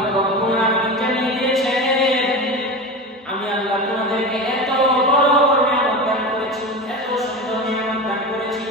পাক রব্বুল আলামিন জানিয়ে দিয়েছেন, আমি আল্লাহ তোমাদেরকে এত বড় বড় নিয়ামত দান করেছি, এত সুন্দর নিয়ামত দান করেছি,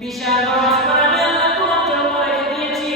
বিশাল বড় আসমান আমি আল্লাহ তোমার জন্য রেখে দিয়েছি,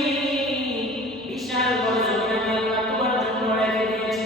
বিশাল বড় জমিন আমি আল্লাহ তোমার জন্য রেখে দিয়েছি,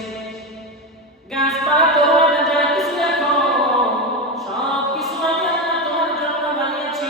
গাছপালা তোমরা যা কিছু দেখো সব কিছু আমি আল্লাহ তোমার জন্য বানিয়েছি,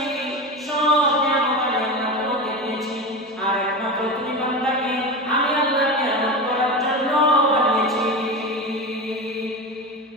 সব নিয়ামত আমি আল্লাহ তোমাকে দিয়েছি, আর একমাত্র তুমি বান্দাকে আমি আল্লাহ নিয়ামত করার জন্য বানিয়েছি।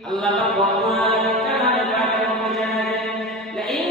আল্লাহ পাক রব্বুল আলামিন কালামে পাকের মধ্যে জানালেন, লা ইন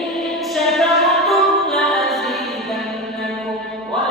শাকারতুম লা আযীদান্নাকুম ওয়া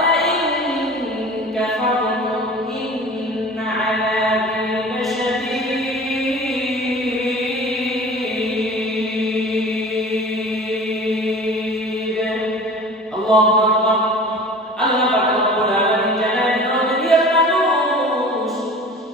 লা ইন কাফারতুম ইন্না আযাবি লাশাদীদ। আল্লাহু আকবার। আল্লাহ পাক রব্বুল আলামিন জানালেন, ও দুনিয়ার মানুষ,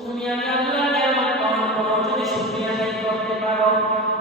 তুমি আমি আল্লাহ নিয়ামত পাওয়ার পর যদি শুকরিয়া আদায় করতে পারো,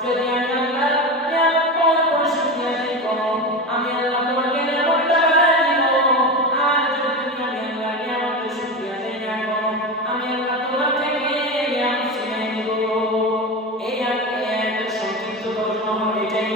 যদি আমি আল্লাহ নিয়ামত পাওয়ার পর শুকরিয়া আদায় করো, আমি আল্লাহ তোমাকে নিয়ামতটা বাড়ায় দিব, আর যদি তুমি আমি আল্লাহ নিয়ামতের শুকরিয়া আদায় না করো, আমি আল্লাহ তোমার থেকে নিয়ামত ছিনিয়ে নিব। এই আয়াতের সংক্ষিপ্ত তর্জমা হলো এটাই,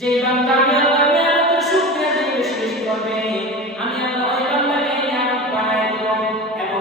যে বান্দা আমি আল্লাহ নিয়ামতের শুকরিয়া আদায় বেশি বেশি করবে, আমি আল্লাহ ওই বান্দাকে নিয়ামত বাড়ায় দিব, এবং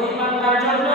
ওই বান্দার জন্য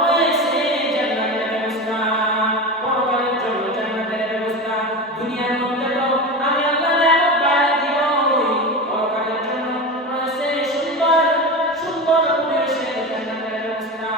রয়েছে জান্নাতের ব্যবস্থা, পরকালের জন্য জান্নাতের ব্যবস্থা। দুনিয়ার মধ্যে তো আমি আল্লাহ নিয়ামত বাড়ায় দিব, পরকালের জন্য রয়েছে সুন্দর সুন্দর পরিবেশের জান্নাতের ব্যবস্থা।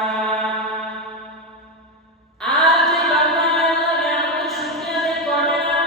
আর যে বান্দা আল্লাহ নিয়ামতের শুকরিয়া আদায় করবে না,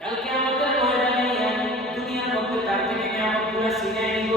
কাল কিয়ামতের ময়দানে আমি দুনিয়ার মধ্যে তার থেকে নিয়ামতগুলো ছিনিয়ে নিব।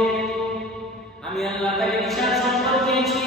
আমি আল্লাহ তাকে বিশাল সম্পদ দিয়েছি,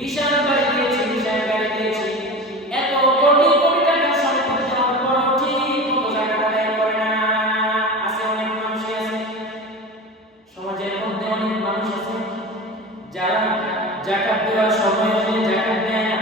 বিশাল বাড়ি দিয়েছি, বিশাল গাড়ি দিয়েছি, এত কোটি কোটি টাকার সম্পদ দেওয়ার পরও ঠিক মতো জাকাত আদায় করে না। আছে অনেক মানুষই আছে, সমাজের মধ্যে অনেক মানুষ আছে যারা জাকাত দেওয়ার সময় হলে জাকাত দেয় না,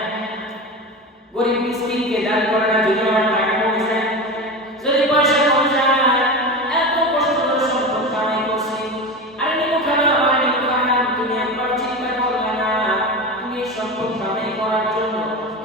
গরিব মিসকিনকে দান করে না, যদি আমার টাকা কমে যায়, যদি পয়সা কমে যায়, এত কষ্ট করে সম্পদ কামাই করছি, আরে নিবো খারাপ, তুমি একবার চিন্তা করলে না, তুমি এই সম্পদ কামাই করার জন্য,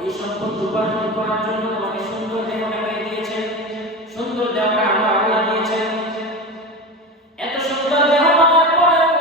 এই সম্পদ উপার্জন করার জন্য তোমাকে সুন্দর দেহটা কে দিয়েছেন, সুন্দর দেহটা আমার আল্লাহ দিয়েছেন, এত সুন্দর দেহ পাওয়ার পরেও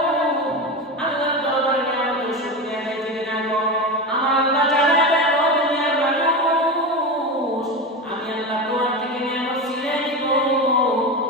আল্লাহর দরবারে নিয়ামতের শুকরিয়া আদায় যদি না করো, আমার আল্লাহ জানায় দেন, ও দুনিয়ার মানুষ, আমি আল্লাহ তোমার থেকে নিয়ামত ছিনিয়ে নিব,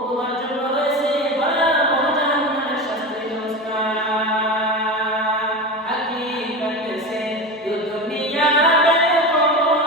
তোমার জন্য রয়েছে ভয়াবহ জাহান্নামের শাস্তির ব্যবস্থা। हकीकत से जो दुनिया में कमर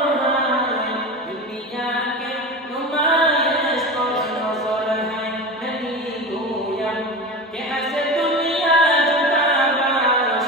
है, दुनिया के नुमाइश पर नजर है, नहीं गोयम कि ऐसे दुनिया जुदा बाश,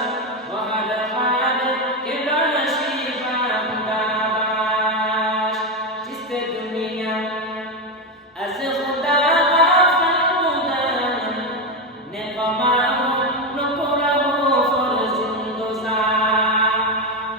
वहद खाद के नशीबा खुदाबाश, जिससे दुनिया از خدا غافل بودن، نقما و نکره و فرزندوزا।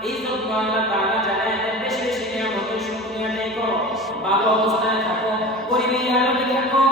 এই জন্য আল্লাহ তাআলা জানালেন, বেশি বেশি নিয়ামতের শুকরিয়া আদায় করো, ভালো অবস্থায় থাকো, গরিবের হালতে থাকো,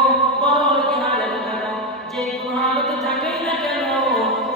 বড় লোকের হালতে থাকো, যে কোনো হালতে থাকেই না কেন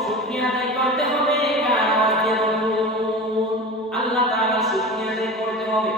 শুকরিয়া আদায় করতে হবে। কার আওয়াজ দিয়ে বলুন, আল্লাহ তাআলা শুকরিয়া আদায় করতে হবে।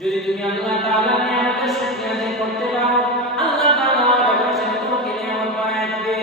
যদি তুমি আল্লাহ তাআলার নিয়ামতের শুকরিয়া আদায় করতে পারো, আল্লাহ তাআলা ওয়াদা করেছেন তোমাকে নিয়ামত বাড়ায় দিবে।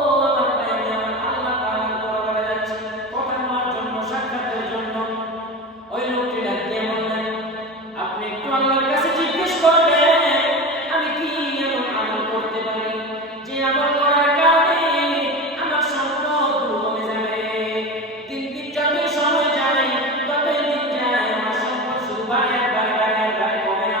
বাড়ে আর বাড়ে বাড়ে আর বাড়ে, কমে না।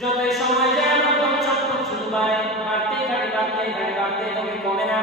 যতই সময় যায় আমার ধন সম্পদ শুধু বাড়তেই থাকে, বাড়তেই থাকে, বাড়তেই থাকে, কমে না।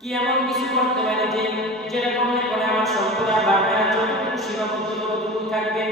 কি এমন কিছু করতে পারে যে যেটা করলে পরে আমার সম্পদ আর বাড়বে না, যতটুকু সীমাবদ্ধ ততটুকু থাকবে?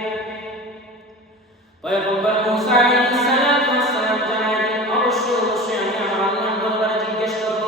পয়গম্বর মূসা আলাইহিস সালাম জানালেন, অবশ্যই আমি আমার আল্লাহর দরবারে জিজ্ঞেস করব।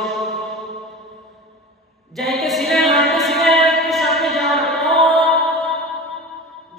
যাইতেছিলেন, হাঁটতেছিলেন, একটু সামনে যাওয়ার পর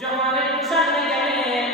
যখন আরেকটু সামনে গেলেন,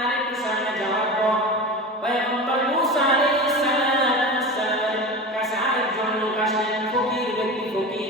আরেকটু সামনে যাওয়ার পর পয়গম্বর মূসা আলাইহিস সালামের কাছে আরেকজন লোক আসলেন, ফকির ব্যক্তি,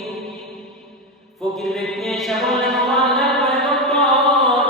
ফকির ব্যক্তি এসে বললেন, আল্লাহর পয়গম্বর,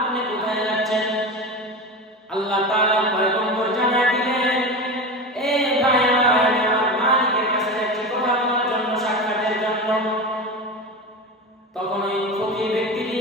আপনি কোথায় যাচ্ছেন? আল্লাহ তাআলা পয়গম্বর জানায় দিলেন, এ ভাইরা, আমি আমার মালিকের কাছে যাচ্ছি কথা বলার জন্য, সাক্ষাতের জন্য। তখন ওই ফকির ব্যক্তিটি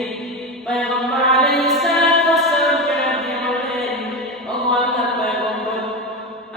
পয়গম্বর আলাইহিস সালামকে দিয়ে বললেন, ও আল্লাহর পয়গম্বর,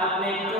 আপনি একটু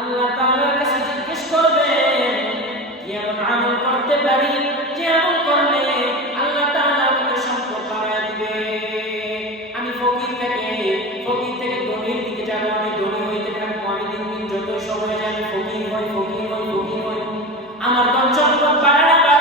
আল্লাহ তাআলার কাছে জিজ্ঞেস করবেন কি এমন আমল করতে পারি যে আমল করলে আল্লাহ তাআলা আমাকে সম্পদ বাড়ায় দিবে। আমি ফকির থেকে ধনীর দিকে যাব, আমি ধনী হইতে থাকবো, আমি দিন দিন যত সময় যায় আমি ফকির হই। আমার ধন সম্পদ বাড়ে না।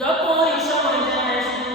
যতই সময় যায় শুধু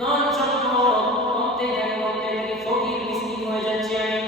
ধন সম্পদ কমতে থাকে, ফকির মিসকিন হয়ে যাচ্ছি আমি।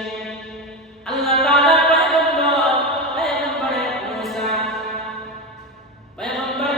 আল্লাহ তাআলা পয়গম্বর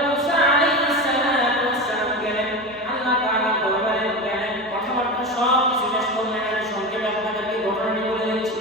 মূসা আলাইহিস সালাম গেলেন, আল্লাহ তাআলার দরবারে গেলেন, কথাবার্তা সব কিছু শেষ করলেন। আমি সংক্ষেপে আপনাদেরকে ঘটনাটি বলে দিচ্ছি।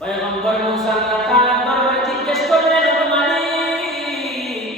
পয়গম্বর মূসা আল্লাহ তাআলার দরবারে জিজ্ঞেস করলেন, ও মালিক,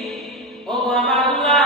ও আমার আল্লাহ,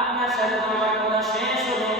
আপনার সাথে তো আমার কথা শেষ হলো।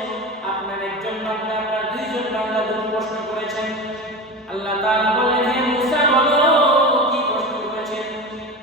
আপনার একজন বান্দা, আপনার দুইজন বান্দা দুটো প্রশ্ন করেছেন। আল্লাহ তাআলা বললেন, হে মূসা, বলো কি প্রশ্ন করেছেন?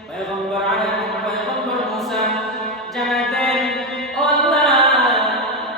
পয়গম্বর মূসা জানায় দেন, ও আল্লাহ,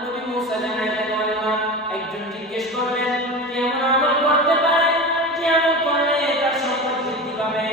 নবী মূসা জানায় দেন, ও আল্লাহ, একজন জিজ্ঞেস করলেন কি এমন আমল করতে পারে যে আমল করলে তার সম্পদ বৃদ্ধি পাবে।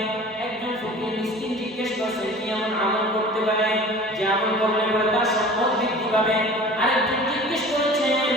একজন ফকির মিসকিন জিজ্ঞেস করছেন কি এমন আমল করতে পারে যে আমল করলে পরে তার সম্পদ বৃদ্ধি পাবে। আরেকজন জিজ্ঞেস করেছেন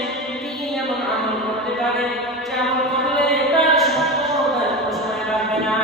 কি এমন আমল করতে পারে যে আমল করলে তার সম্পদ আর কোনো সময় বাড়বে না।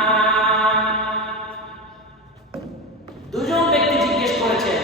দুজন ব্যক্তি জিজ্ঞেস করেছেন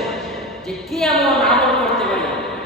যে কি এমন আমল করতে পারি।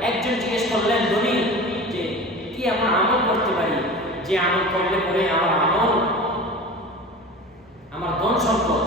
একজন জিজ্ঞেস করলেন ধনী, যে কি এমন আমল করতে পারি যে আমল করলে পরে আমার ধন সম্পদ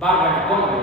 বাড়বে না, কমবে।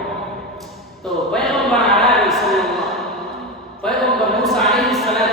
তো পয়গম্বর মূসা আলাইহিস সালাম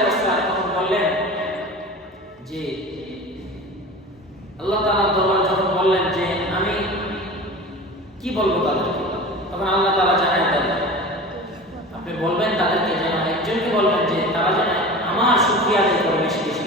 তখন বললেন যে আল্লাহ তাআলার দরবারে যখন বললেন যে আমি কি বলবো তাদেরকে, তখন আল্লাহ তাআলা জানায় দেন, আপনি বলবেন তাদেরকে যেন, একজনকে বলবেন যে তারা যেন আমার শুকরিয়া আদায় করে বেশি বেশি।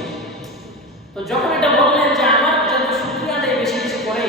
তো যখন এটা বললেন যে আমার যেন শুকরিয়া আদায় বেশি বেশি করে,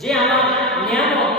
যে আমার নিয়ামত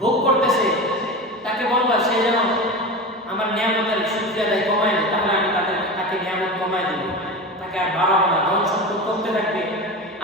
ভোগ করতেছে তাকে বলবা সে যেন আমার নিয়ামতের শুকরিয়া আদায় কমায় না, তাহলে আমি তাকে নিয়ামত কমায় দেব, তাকে আর বাড়াবো না, ধন সম্পদ কমতে থাকবে।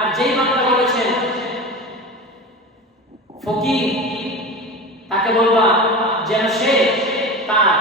আর যেই বান্দা বলেছেন ফকির, তাকে বলবা যেন সে তার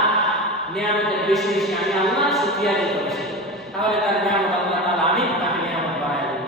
নিয়ামতের বেশি বেশি আমি আল্লাহর শুকরিয়া আদায় করেছি, তাহলে তার নিয়ামত আল্লাহ তাআলা আমি তাকে নিয়ামত বাড়ায় দেব।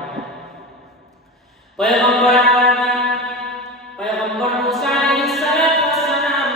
পয়গম্বর মূসা আলাইহিস সালাম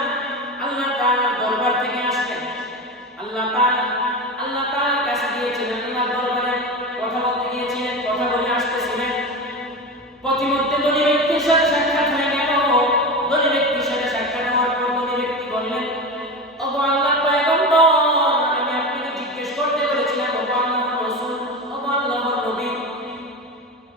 আল্লাহ তাআলার দরবার থেকে আসলেন। আল্লাহ তাআলার কাছে গিয়েছিলেন, আল্লাহর দরবারে কথা বলতে গিয়েছিলেন, কথা বলে আসতেছিলেন। প্রতিমধ্যে ধনী ব্যক্তির সাথে সাক্ষাৎ হয়ে গেল। ধনী ব্যক্তির সাথে সাক্ষাৎ হওয়ার পর ধনী ব্যক্তি বললেন, ও আল্লাহর পয়গম্বর, আমি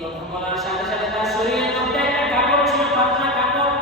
কথা বলার সাথে সাথে তার শরীরের মধ্যে একটা কাপড় ছিল, পাতলা কাপড়।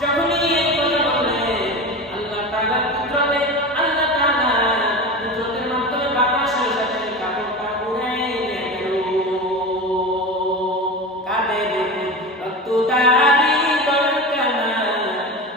যখনই এই কথা বললেন, আল্লাহ তাআলার কুদরতে, আল্লাহ তাআলার কুদরতের মাধ্যমে বাতাসের সাথে কাপড়টা উড়ে নিয়ে গেল। কাদের রক্তু দাবি বরকানা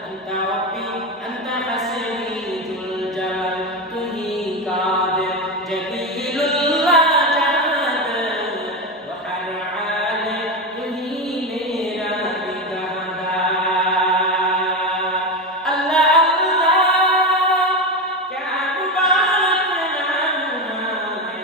আনতা রাব্বি আনতা হাসবি জুল জালাল তুহি কাদের জলিলুল্লাহ জালাল ওয়া হার আলে তুহি মেরা বিদাদা। আল্লাহ আল্লাহ क्या मुबारक नाम है,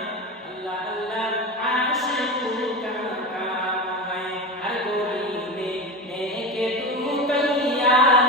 अल्लाह अल्लाह आशिकों का काम है। हर गोरी में लेके तू तैयार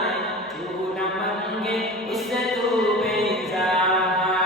है, जो न मांगे उससे तू बेजार है।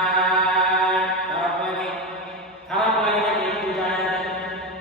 খারাপ লাগে নাকি একটু জানাই দেন।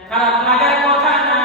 খারাপ লাগার কথা না,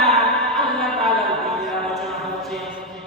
আল্লাহ তাআলার দিনের আলোচনা হচ্ছে।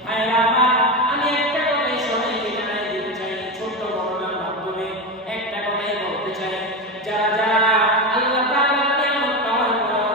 ভাইরা আমার, আমি একটা কথাই সবাইকে জানাই দিতে চাই, ছোট্ট ঘটনার মাধ্যমে একটা কথাই বলতে চাই। যারা যারা আল্লাহ তাআলার নিয়ামত পাওয়ার পর,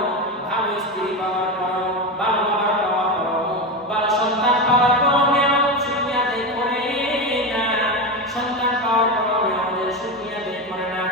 ভালো স্ত্রী পাওয়ার পর, ভালো বাবা পাওয়ার পর, ভালো সন্তান পাওয়ার পর নিয়ামত শুকরিয়া আদায় করে না, সন্তান পাওয়ার পর নিয়ামতের শুকরিয়া আদায় করে না,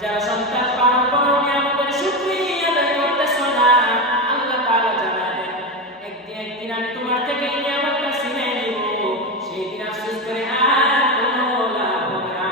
যারা সন্তান পাওয়ার পর নিয়ামতের শুকরিয়া আদায় করতেছ না, আল্লাহ তাআলা জানালেন, একদিন আমি তোমার থেকে এই নিয়ামতটা ছিনিয়ে নিব, সেই দিন আফসোস করে আর কোনো লাভ হবে না।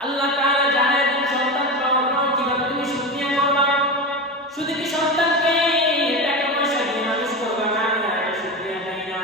আল্লাহ তাআলা জানালেন, সন্তান পাওয়ার পর কিভাবে তুমি শুকরিয়া করবা। শুধু কি সন্তানকে টাকা পয়সা দিয়ে মানুষ করবা না, এটা শুকরিয়া দেয় না।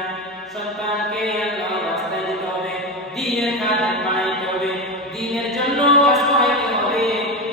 সন্তানকে আল্লাহর রাস্তায় দিতে হবে, দ্বীনের খাদেম বানাইতে হবে, দ্বীনের জন্য কাজ করাইতে হবে,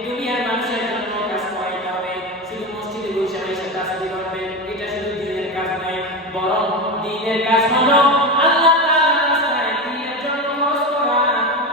দুনিয়ার মানুষের জন্য কাজ করাইতে হবে। শুধু মসজিদে বসে বসে তাসবিহ করবেন, এটা শুধু দ্বীনের কাজ নয়, বরং দ্বীনের কাজ হলো আল্লাহ তাআলার রাস্তায় দ্বীনের জন্য খরচ করা,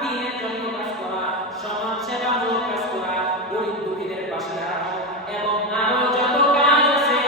দ্বীনের জন্য কাজ করা, সমাজ সেবামূলক কাজ করা, গরিব দুঃখীদের পাশে দাঁড়ানো, এবং আরো যত কাজ আছে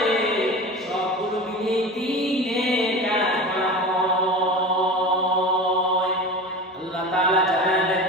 সবগুলো মিলিয়ে দ্বীনের কাজ বলা হয়। আল্লাহ তাআলা জানালেন,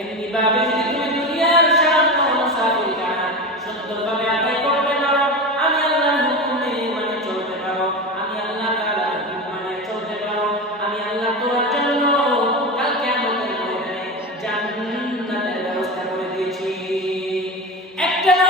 এমনি ভাবে যদি তুমি দুনিয়ার সামান্য মুসাফিরখানা সুন্দরভাবে আদায় করতে পারো, আমি আল্লাহর হুকুম মেনে চলতে পারো, আমি আল্লাহ তাআলার হুকুম মেনে চলতে পারো, আমি আল্লাহ তোমার জন্য কাল কিয়ামতের ময়দানে জান্নাতের ব্যবস্থা করে দিয়েছি। একটা না